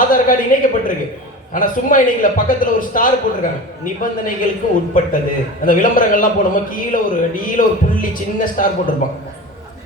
ஆதார் கார்டு இணைக்கப்பட்டிருக்கு. ஆனா சும்மா இணைக்கல, பக்கத்துல ஒரு ஸ்டார் போட்டிருக்காங்க, நிபந்தனைகளுக்கு உட்பட்டது. அந்த விளம்பரங்கள்லாம் போடும்போது கீழே ஒரு அடியில ஒரு புள்ளி சின்ன ஸ்டார் போட்டிருப்பான்.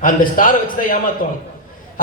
அந்த ஸ்டாரை வச்சுதான் ஏமாத்துவாங்க.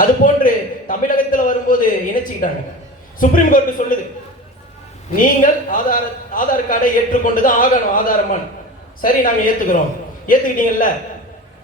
அது போன்று தமிழகத்தில் வரும்போது இணைச்சிக்கிட்டாங்க. சுப்ரீம் கோர்ட் சொல்லுது, நீங்கள் ஆதார் கார்டை ஏற்றுக்கொண்டுதான் ஆகணும் ஆதாரமான். சரி, நாங்க ஏத்துக்கிறோம். ஏத்துக்கிட்டீங்கல்ல,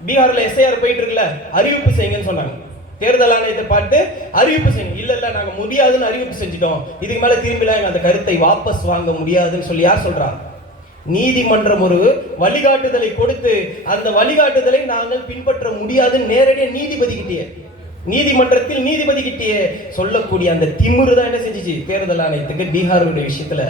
பீகார்ல எஸ்ஐஆர் போயிட்டு இருக்குல்ல, அறிவிப்பு செய்யுங்கன்னு சொன்னாங்க. தேர்தல் ஆணையத்தை பார்த்து அறிவிப்பு செய்யுங்க. இல்ல நாங்க முடியாதுன்னு அறிவிப்பு செஞ்சுட்டோம், இதுக்கு மேல திரும்பிலாம் அந்த கருத்தை வாபஸ் வாங்க முடியாதுன்னு சொல்லி யார் சொல்றா? நீதிமன்றம் ஒரு வழிகாட்டுதலை கொடுத்து அந்த வழிகாட்டுதலை நாங்கள் பின்பற்ற முடியாதுன்னு நேரடியாக நீதிமன்றத்தில் நீதிபதி கிட்டே சொல்லக்கூடிய அந்த திமிரு தான் என்ன செஞ்சிச்சு? தேர்தல் ஆணையத்துக்கு பீகாருடைய விஷயத்துல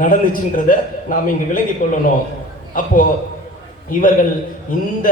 நடந்துச்சுன்றத நாம் இங்கு விளங்கிக் கொள்ளணும். அப்போ இவர்கள் இந்த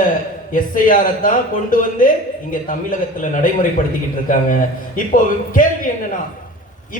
எஸ்ஐஆரை தான் கொண்டு வந்து இங்க தமிழகத்துல நடைமுறைப்படுத்திக்கிட்டு இருக்காங்க. இப்போ கேள்வி என்னன்னா,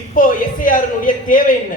இப்போ எஸ்ஐஆருடைய தேவை என்ன?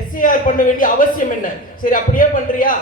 எஸ்ஐஆர் பண்ண வேண்டிய அவசியம் என்ன? சரி, அப்படியே பண்றியா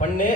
பண்ணு,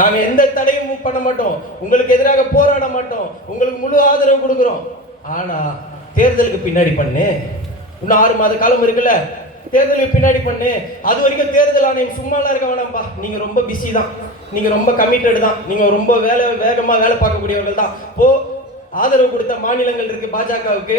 நாங்க எந்த தடையும் பண்ண மாட்டோம், உங்களுக்கு எதிராக போராட மாட்டோம், உங்களுக்கு முழு ஆதரவு கொடுக்கிறோம். ஆனா தேர்தலுக்கு பின்னாடி பண்ணு. இன்னும் 6 மாத காலம் இருக்குல்ல, தேர்தலுக்கு பின்னாடி பண்ணு. அது வரைக்கும் தேர்தல் ஆணையம் சும்மாலாம் இருக்க வேணாம்பா, நீங்க ரொம்ப பிஸி தான், நீங்க ரொம்ப கமிட்டட் தான், நீங்க ரொம்ப வேகமா வேலை பார்க்கக்கூடியவர்கள் தான். இப்போ ஆதரவு கொடுத்த மாநிலங்கள் இருக்கு பாஜகவுக்கு,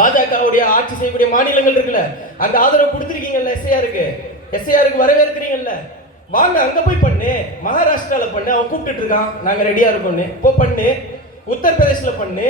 பாஜகவுடைய ஆட்சி செய்யக்கூடிய மாநிலங்கள் இருக்குல்ல, அங்க ஆதரவு கொடுத்துருக்கீங்கல்ல, எஸ்ஐஆருக்கு வரவேற்கிறீங்கல்ல, வாங்க அங்க போய் பண்ணு. மகாராஷ்டிரால பண்ணு, அவன் கூப்பிட்டு இருக்கான், நாங்க ரெடியா இருக்கோம்னு, இப்போ பண்ணு. உத்தரப்பிரதேசில் பண்ணு.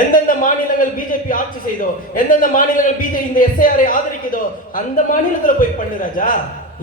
எந்தெந்த மாநிலங்கள் பிஜேபி ஆட்சி செய்தோ, எந்தெந்த மாநிலங்கள் பிஜேபி இந்த எஸ்ஐஆரை ஆதரிக்குதோ அந்த மாநிலத்தில் போய் பண்ணு ராஜா.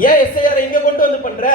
ஏன் எஸ்ஐஆரை இங்க கொண்டு வந்து பண்ற?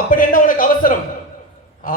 அப்படி என்ன உனக்கு அவசரம்?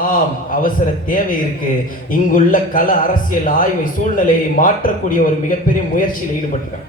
ஆம், அவசர தேவை இருக்கு. இங்குள்ள கள அரசியல் ஆய்வை சூழ்நிலையை மாற்றக்கூடிய ஒரு மிகப்பெரிய முயற்சியில் ஈடுபட்டிருக்காங்க.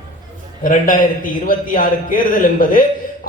2026 தேர்தல் என்பது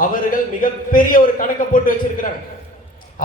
அவர்கள் மிகப்பெரிய ஒரு கணக்கை போட்டு வச்சிருக்கிறாங்க.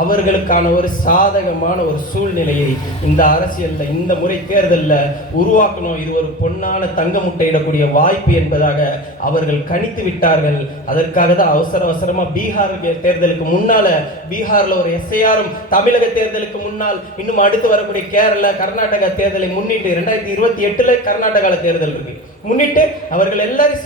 அவர்களுக்கான ஒரு சாதகமான ஒரு சூழ்நிலையை இந்த அரசியல்ல இந்த முறை தேர்தலில் உருவாக்கணும். இது ஒரு பொன்னான தங்க முட்டையிடக்கூடிய வாய்ப்பு என்பதாக அவர்கள் கணித்து விட்டார்கள். அதற்காக தான் அவசரமா பீகார் தேர்தலுக்கு முன்னால, பீகார்ல ஒரு எஸ்ஐஆரும், தமிழக தேர்தலுக்கு முன்னால் இன்னும் அடுத்து வரக்கூடிய கேரளா கர்நாடகா தேர்தலை முன்னிட்டு 2028 கர்நாடகால தேர்தல் இருக்கு, முன்னிட்டு அவர்கள் எல்லாரும்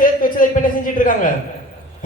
சேர்த்து வச்சு இப்ப என்ன செஞ்சிட்டு இருக்காங்க,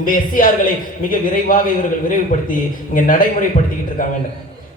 இந்த எஸ்சிஆர்களை மிக விரைவாக இவர்கள் விரைவுபடுத்தி இங்க நடைமுறைப்படுத்திக்கிட்டு இருக்காங்கன்னு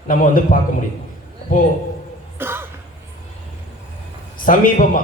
நம்ம பார்க்க முடியும். இப்போ சமீபமா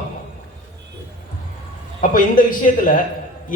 அப்போ இந்த விஷயத்துல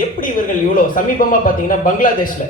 எப்படி இவர்கள் இவ்வளவு சமீபமா பாத்தீங்கன்னா, பங்களாதேஷ்ல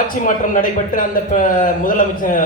ஆட்சி மாற்றம் நடைபெற்று அந்த முதலமைச்சர்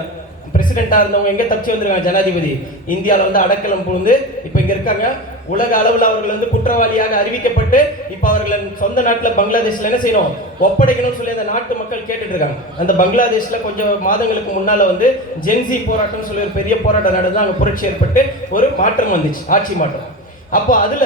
பிரசிடென்டா இருந்தவங்க எங்க தப்பிச்சு வந்திருக்காங்க, ஜனாதிபதி இந்தியாவில் அடக்கலம் புகுந்து இப்ப இங்க இருக்காங்க. உலக அளவில் அவர்கள் குற்றவாளியாக அறிவிக்கப்பட்டு இப்ப அவர்கள் சொந்த நாட்டில் பங்களாதேஷ்ல என்ன செய்யணும், ஒப்படைக்கணும்னு சொல்லி அந்த நாட்டு மக்கள் கேட்டுட்டு இருக்காங்க. அந்த பங்களாதேஷ்ல கொஞ்சம் மாதங்களுக்கு முன்னால ஜென்சி போராட்டம் சொல்லி ஒரு பெரிய போராட்டம் நடந்து அங்க புரட்சி ஏற்பட்டு ஒரு மாற்றம் வந்துச்சு, ஆட்சி மாற்றம். அப்போ அதுல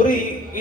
ஒரு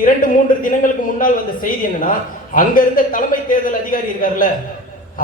2-3 தினங்களுக்கு முன்னால் வந்த செய்தி என்னன்னா, அங்க இருந்த தலைமை தேர்தல் அதிகாரி இருக்காருல்ல,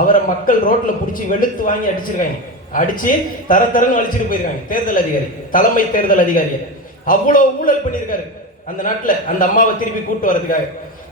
அவரை மக்கள் ரோட்ல பிடிச்சி வெளுத்து வாங்கி அடிச்சிருக்காங்க. அடிச்சு தரன்னு அழிச்சிட்டு போயிருக்காங்க. தேர்தல் அதிகாரி, தலைமை தேர்தல் அதிகாரி அவ்வளவு ஊழல் பண்ணியிருக்காரு அந்த நாட்டில், அந்த அம்மாவை திருப்பி கூட்டு வரதுக்காக.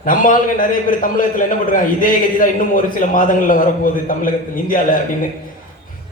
நம்ம ஆளுங்க நிறைய பேர் தமிழகத்தில் என்ன பண்றாங்க, இதே கதி தான் இன்னும் ஒரு சில மாதங்கள்ல வரப்போகுது தமிழகத்தில், இந்தியாவில் அப்படின்னு.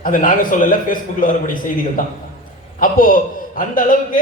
அதை நாங்கள் சொல்லல, ஃபேஸ்புக்கில் வரக்கூடிய செய்திகள் தான். அப்போ அந்த அளவுக்கு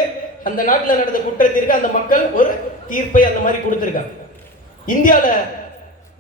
அந்த நாட்டில் நடந்த குற்றத்திற்கு அந்த மக்கள் ஒரு தீர்ப்பை அந்த மாதிரி கொடுத்துருக்காங்க. இந்தியாவில்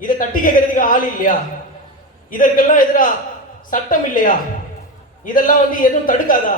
இதை தட்டி கேட்கறதுக்கு ஆள் இல்லையா? இதற்கெல்லாம் எதிராக சட்டம் இல்லையா? இதெல்லாம் எதுவும் தடுக்காதா?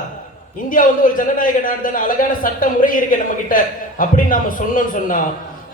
இந்தியா ஒரு ஜனநாயக நாடு தானே, அழகான சட்ட முறை இருக்கு நம்ம கிட்ட அப்படின்னு நாம சொன்னோம்னு சொன்னா,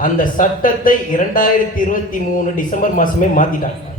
அந்த சட்டத்தை 2023 டிசம்பர் மாசமே மாத்திட்டாங்க.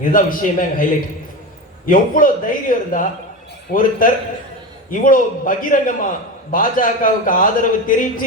இதுதான் விஷயமே ஹைலைட். எவ்வளவு தைரியம் இருந்தா ஒருத்தர் இவ்வளவு பகிரங்கமா பாஜகவுக்கு ஆதரவு தெரிவித்து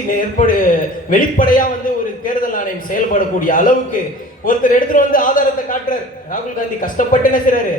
வெளிப்படையா ஒரு தேர்தல் ஆணையம் செயல்படக்கூடிய அளவுக்கு ஒருத்தர் எடுத்துட்டு ஆதாரத்தை காட்டுறாரு. ராகுல் காந்தி கஷ்டப்பட்டு என்ன செய்றாரு,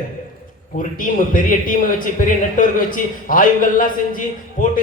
ஒரு டீம், பெரிய டீம் வச்சு, பெரிய நெட்வொர்க் வச்சு, ஆய்வுகள்லாம் செஞ்சு போட்டு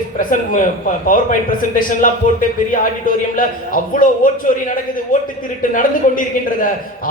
பவர் பாயிண்ட் பிரசன்டேஷன்லாம் போட்டு பெரிய ஆடிட்டோரியம்ல அவ்வளோ ஓட்சோரி நடக்குது, ஓட்டு திருட்டு நடந்து கொண்டிருக்கின்றத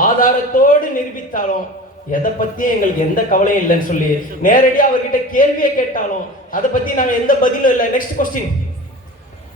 ஆதாரத்தோடு நிரூபித்தாலும் எதை பத்தியும் எங்களுக்கு எந்த கவலையும் இல்லைன்னு சொல்லி நேரடியாக அவர்கிட்ட கேள்வியை கேட்டாலும் அதை பத்தி நாங்க எந்த பதிலும் இல்லை. Next question,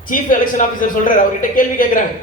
chief election officer சொல்றாரு, அவர்கிட்ட கேள்வி கேட்கிறாங்க,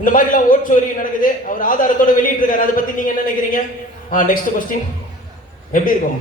இந்த மாதிரிலாம் ஓட்சோரி நடக்குது, அவர் ஆதாரத்தோட வெளியிட்டு இருக்காரு, அதை பத்தி நீங்க என்ன நினைக்கிறீங்க? நெக்ஸ்ட் கொஸ்டின் எப்படி இருக்கும்?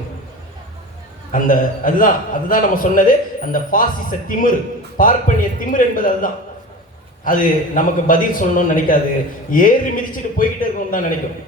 அதுதான் நம்ம சொன்னது, அந்த பாசிச திமிர், பார்ப்பனிய திமிர் என்பது அதுதான். அது நமக்கு பதில் சொல்லணும்னு நினைக்காது, ஏறி மிதிச்சுட்டு போய்கிட்டே இருக்கணும்னு தான் நினைக்கும்.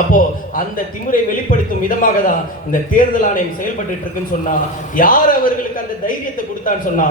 அப்போ அந்த திமிரை வெளிப்படுத்தும் விதமாக தான் இந்த தேர்தல் ஆணையம் செயல்பட்டு இருக்குன்னு சொன்னா, யார் அவர்களுக்கு அந்த தைரியத்தை கொடுத்தான்னு சொன்னா,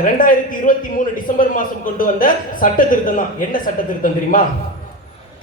2023 டிசம்பர் மாசம் கொண்டு வந்த சட்ட திருத்தம் தான். என்ன சட்ட திருத்தம் தெரியுமா?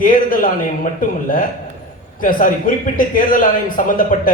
தேர்தல் ஆணையம் மட்டுமல்ல, குறிப்பிட்ட தேர்தல் ஆணையம் சம்பந்தப்பட்ட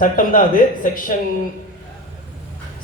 சட்டம் தான் அது. செக்ஷன்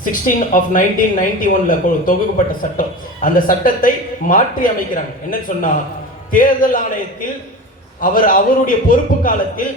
16 of 1991 தொகுக்கப்பட்ட சட்டம். அந்த சட்டத்தை மாற்றி அமைக்கிறாங்க. என்னன்னு சொன்னா, தேர்தல் ஆணையத்தில் அவருடைய பொறுப்பு காலத்தில்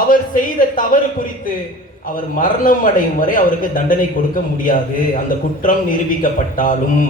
அவர் செய்த தவறு குறித்து அவர் மரணம் அடையும் வரை அவருக்கு தண்டனை கொடுக்க முடியாது, அந்த குற்றம் நிரூபிக்கப்பட்டாலும்.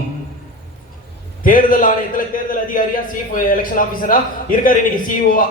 தேர்தல் ஆணையத்தில் தேர்தல் அதிகாரியா, சீஃப் எலெக்ஷன் ஆபீசரா இருக்காரு இன்னைக்கு, சிஇஓவா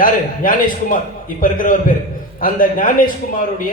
யாரு, ஞானேஷ்குமார் இப்ப இருக்கிறவர் பேர். அந்த ஞானேஷ்குமாருடைய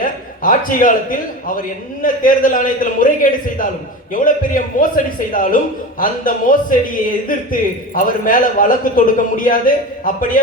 ஆட்சி காலத்தில் அவர் என்ன தேர்தல் ஆணையத்தில் முறைகேடு செய்தாலும், எவ்வளவு பெரிய மோசடி செய்தாலும், அந்த மோசடியை எதிர்த்து அவர் மேல வழக்கு தொடுக்க முடியாது. அப்படியே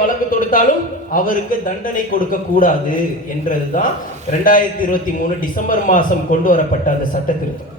வழக்கு தொடுத்தாலும் அவருக்கு தண்டனை கொடுக்க கூடாது என்றதுதான் 2023 டிசம்பர் மாசம் கொண்டு வரப்பட்ட அந்த சட்ட திருத்தம்.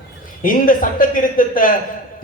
இந்த சட்ட திருத்தத்தை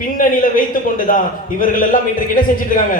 பின்னணியில வைத்து கொண்டுதான் இவர்கள் எல்லாம் இன்றைக்கு என்ன செஞ்சிட்டு இருக்காங்க,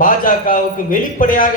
பாஜகவுக்கு வெளிப்படையாக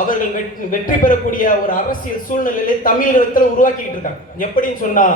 அவர்கள் வெற்றி பெறக்கூடிய ஒரு அரசியல் சூழ்நிலையிலே தமிழகத்தில் உருவாக்கிட்டு இருக்காங்க. எப்படின்னு சொன்னா,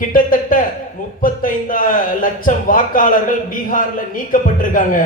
கிட்டத்தட்ட 35 லட்சம் வாக்காளர்கள் பீகார்ல நீக்கப்பட்டிருக்காங்க.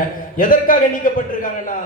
எதற்காக நீக்கப்பட்டிருக்காங்கன்னா,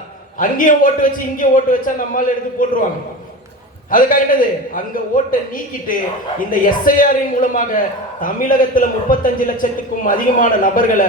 அங்கேயும் ஓட்டு வச்சு இங்கேயும் ஓட்டு வச்சா நம்மால எடுத்து போட்டுருவாங்க. அதுக்காக என்னது, அங்க ஓட்டை நீக்கிட்டு இந்த எஸ்ஐஆரின் மூலமாக தமிழகத்துல 35 லட்சத்துக்கும் அதிகமான நபர்களை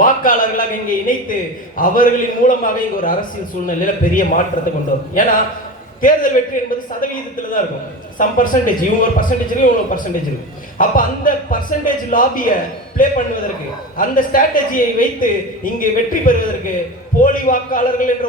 வாக்காளர்களாக இங்கே இணைத்து அவர்களின் மூலமாக இங்க ஒரு அரசியல் சூழ்நிலையில பெரிய மாற்றத்தை கொண்டு வரும். ஏன்னா தேர்தல் வெற்றி என்பது சதவீதத்தில் தான் இருக்கும். சம் பர்சன்டேஜ், இவங்க ஒரு பர்சன்டேஜ் இருக்கு, இவங்க ஒரு பர்சன்டேஜ் இருக்கு. அப்ப அந்த பர்சன்டேஜ் லாபியை பிளே பண்ணுவதற்கு, அந்த ஸ்ட்ராட்டஜியை வைத்து இங்கு வெற்றி பெறுவதற்கு போலி வாக்காளர்கள் என்ற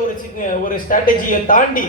ஒரு ஸ்ட்ராட்டஜியை தாண்டி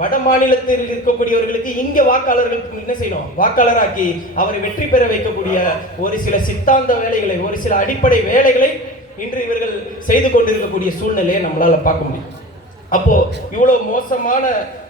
வட மாநிலத்தில் இருக்கக்கூடியவர்களுக்கு இங்க வாக்காளர்கள் என்ன செய்யணும், வாக்காளராக்கி அவரை வெற்றி பெற வைக்கக்கூடிய ஒரு சில சித்தாந்த வேலைகளை, ஒரு சில அடிப்படை வேலைகளை இன்று இவர்கள் செய்து கொண்டிருக்கக்கூடிய சூழ்நிலையை நம்மளால பார்க்க முடியும். அப்போ இவ்வளவு மோசமான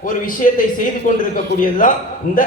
ஒரு விஷயத்தை செய்து கொண்டிருக்கக்கூடியதுதான் இந்த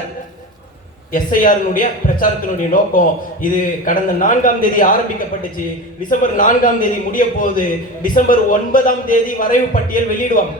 எஸ்ஐஆரினுடைய பிரச்சாரத்தினுடைய நோக்கம். இது கடந்த 4ஆம் தேதி ஆரம்பிக்கப்பட்டுச்சு. டிசம்பர் 4ஆம் தேதி முடிய போகுது. டிசம்பர் 9ஆம் தேதி வரைவு பட்டியல் வெளியிடுவாங்க.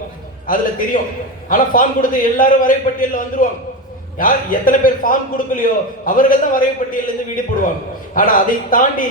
அதுல தெரியும். ஆனா ஃபார்ம் கொடுத்து எல்லாரும் வரைவு பட்டியலில் வந்துருவாங்க. யார் எத்தனை பேர் ஃபார்ம் கொடுக்கலையோ அவர்கள் தான் வரைவு பட்டியலில் இருந்து விடுபடுவாங்க. ஆனா அதை தாண்டி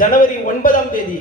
ஜனவரி 9ஆம் தேதி,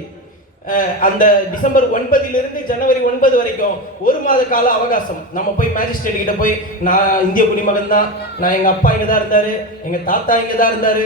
அந்த டிசம்பர் 9 ஜனவரி 9 வரைக்கும் 1 மாத கால அவகாசம். நம்ம போய் மேஜிஸ்ட்ரேட் கிட்ட போய், நான் இந்திய குடிமகன் தான், நான் எங்க அப்பா இங்க தான் இருந்தாரு, எங்க தாத்தா இங்க தான் இருந்தாரு,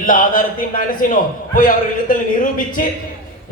இல்ல ஆதாரத்தையும் நான் என்ன செய்யணும், போய் அவர்களிடத்தில் நிரூபிச்சு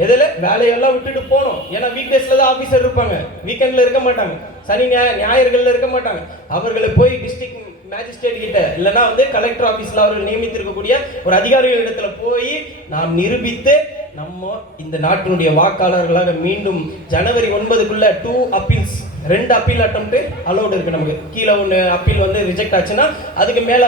எதில் வேலையெல்லாம் விட்டுட்டு போகணும். ஏன்னா வீக்டேஸ்ல தான் ஆபீசர் இருப்பாங்க, வீக்கெண்ட்ல இருக்க மாட்டாங்க, சனி ஞாயிறுகள்ல இருக்க மாட்டாங்க. அவர்களை போய் டிஸ்ட்ரிக்ட் மேஜிஸ்ட்ரேட் கிட்ட இல்லைன்னா கலெக்டர் ஆபீஸ்ல அவர்கள் நியமித்திருக்கக்கூடிய ஒரு அதிகாரிகள் இடத்துல போய் நாம் நிரூபித்து நம்ம இந்த நாட்டினுடைய வாக்காளர்களாக மீண்டும் ஜனவரி 9க்குள்ள 2 அப்பீல்ஸ், 2 அப்பீல் அட்டெம்ப்ட் அலௌட் இருக்கு நமக்கு. கீழே ஒன்று அப்பீல் ரிஜெக்ட் ஆச்சுன்னா அதுக்கு மேல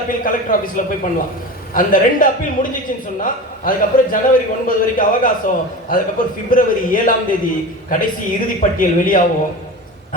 அப்பீல் கலெக்டர் ஆபீஸ்ல போய் பண்ணலாம். அந்த 2 அப்பீல் முடிஞ்சிச்சுன்னு சொன்னா அதுக்கப்புறம் ஜனவரி 9 வரைக்கும் அவகாசம். அதுக்கப்புறம் பிப்ரவரி 7ஆம் தேதி கடைசி இறுதி பட்டியல் வெளியாகும்.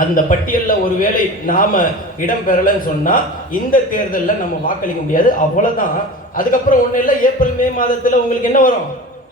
அந்த பட்டியலில் ஒருவேளை நாம இடம் பெறலன்னு சொன்னா இந்த தேர்தலில் நம்ம வாக்களிக்க முடியாது, அவ்வளவுதான். அதுக்கப்புறம் ஒன்றும் இல்லை, ஏப்ரல் மே மாதத்தில் உங்களுக்கு என்ன வரும்,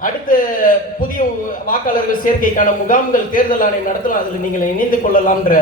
அடுத்த புதிய வாக்காளர்கள் சேர்க்கைக்கான முகாம்கள் தேர்தல் ஆணையம் நடத்தலாம், அதில் நீங்கள் இணைந்து கொள்ளலாம்ன்ற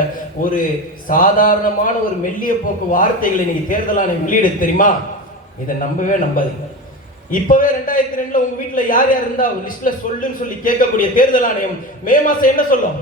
ஒரு சாதாரணமான ஒரு மெல்லிய போக்கு வார்த்தைகளை இன்னைக்கு தேர்தல் ஆணையம் வெளியிட தெரியுமா? இதை நம்பவே நம்பாதீங்க. இப்பவே 2002 உங்க வீட்டுல யார் யார் இருந்தா லிஸ்ட்ல சொல்லுன்னு சொல்லி கேட்கக்கூடிய தேர்தல் ஆணையம் மே மாசம் என்ன சொல்லும்?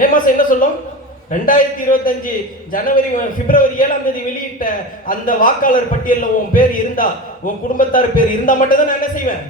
2025 ஜனவரி பிப்ரவரி 7ஆம் தேதி வெளியிட்ட அந்த வாக்காளர் பட்டியலில் உன் பேர் இருந்தா, உன் குடும்பத்தார் பேர் இருந்தா மட்டும் தான் நான் என்ன செய்வேன்,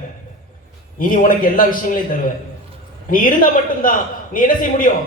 இனி உனக்கு எல்லா விஷயங்களையும் தருவேன். நீ இருந்தா மட்டும்தான் நீ என்ன செய்ய முடியும்,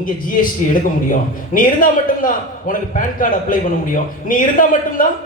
இங்க ஜிஎஸ்டி எடுக்க முடியும். நீ இருந்தா மட்டும்தான் உனக்கு பேன் கார்டு அப்ளை பண்ண முடியும். நீ இருந்தா மட்டும்தான்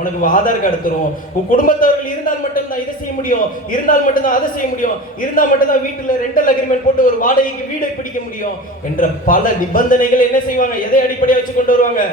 உனக்கு ஆதார் கார்டு தரும். உன் குடும்பத்தவர்கள் இருந்தால் மட்டும்தான் இதை செய்ய முடியும், இருந்தால் மட்டும்தான் அதை செய்ய முடியும், இருந்தால் மட்டும்தான் வீட்டுல ரெண்டல் அக்ரிமெண்ட் போட்டு ஒரு வாடகைக்கு வீடை பிடிக்க முடியும் என்ற பல நிபந்தனைகள் என்ன செய்வாங்க, எதை அடிப்படையாக வச்சு கொண்டு வருவாங்க,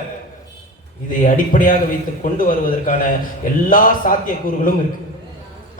இதை அடிப்படையாக வைத்து கொண்டு வருவதற்கான எல்லா சாத்தியக்கூறுகளும் இருக்கு.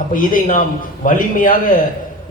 அப்ப இதை நாம் வலிமையாக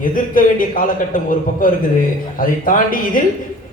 எதிர்க்க வேண்டிய காலகட்டம் ஒரு பக்கம் இருக்குது. அதை தாண்டி இதில்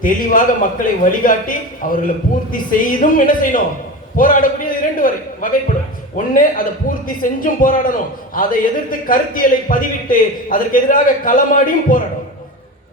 தெளிவாக மக்களை வழிகாட்டி அவர்களை பூர்த்தி செய்தும் என்ன செய்யணும், போராடக்கூடிய 2 வகைப்படும். ஒண்ணு, அதை பூர்த்தி செஞ்சும் போராடணும், அதை எதிர்த்து கருத்தியலை பதிவிட்டு அதற்கு எதிராக களமாடியும் போராடணும்,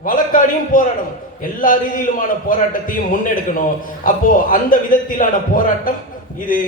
வழக்காடியும் போராடணும், எல்லா ரீதியிலுமான போராட்டத்தையும் முன்னெடுக்கணும். அப்போ அந்த விதத்திலான போராட்டம் இது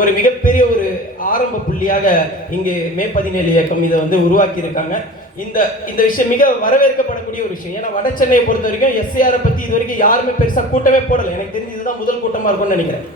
ஒரு மிகப்பெரிய ஒரு ஆரம்ப புள்ளியாக இங்கு மே 17 இயக்கம் இதை உருவாக்கி இருக்காங்க. இந்த விஷயம் மிக வரவேற்கப்படக்கூடிய ஒரு விஷயம். ஏன்னா வட சென்னையை பொறுத்த வரைக்கும் எஸ்ஐஆரை பத்தி இது வரைக்கும் யாருமே பெருசா கூட்டமே போடல. எனக்கு தெரிஞ்சு இதுதான் முதல் கூட்டமா இருக்கும்னு நினைக்கிறேன்.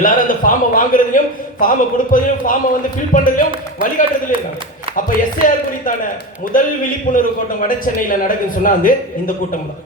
எல்லாரும் அந்த ஃபார்மை வாங்குறதுலையும் ஃபார்மை கொடுப்பதிலும் ஃபார்மை ஃபில் பண்றதுலையும் வழிகாட்டுறதுலையும் இருக்காங்க. அப்ப எஸ்ஐஆர் குறித்தான முதல் விழிப்புணர்வு கூட்டம் வட சென்னையில் நடக்குன்னு சொன்னா இந்த கூட்டம் தான்.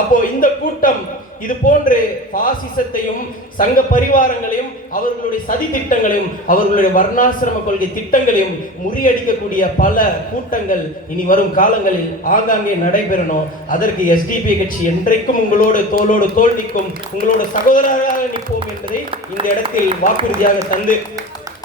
அப்போ இந்த கூட்டம் இது போன்று பாசிசத்தையும் சங்க பரிவாரங்களையும் அவர்களுடைய சதி திட்டங்களையும் அவர்களுடைய வர்ணாசிரம கொள்கை திட்டங்களையும் முறியடிக்கக்கூடிய பல கூட்டங்கள் இனி வரும் காலங்களில் ஆங்காங்கே நடைபெறணும். அதற்கு எஸ்டிபி கட்சி என்றைக்கும் உங்களோடு தோளோடு தோள் நிற்கும், உங்களோட சகோதரராக நிற்போம் என்பதை இந்த இடத்தில் வாக்குறுதியாக தந்து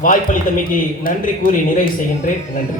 வாய்ப்பளித்தமைக்கு நன்றி கூறி நிறைவு செய்கின்றேன். நன்றி.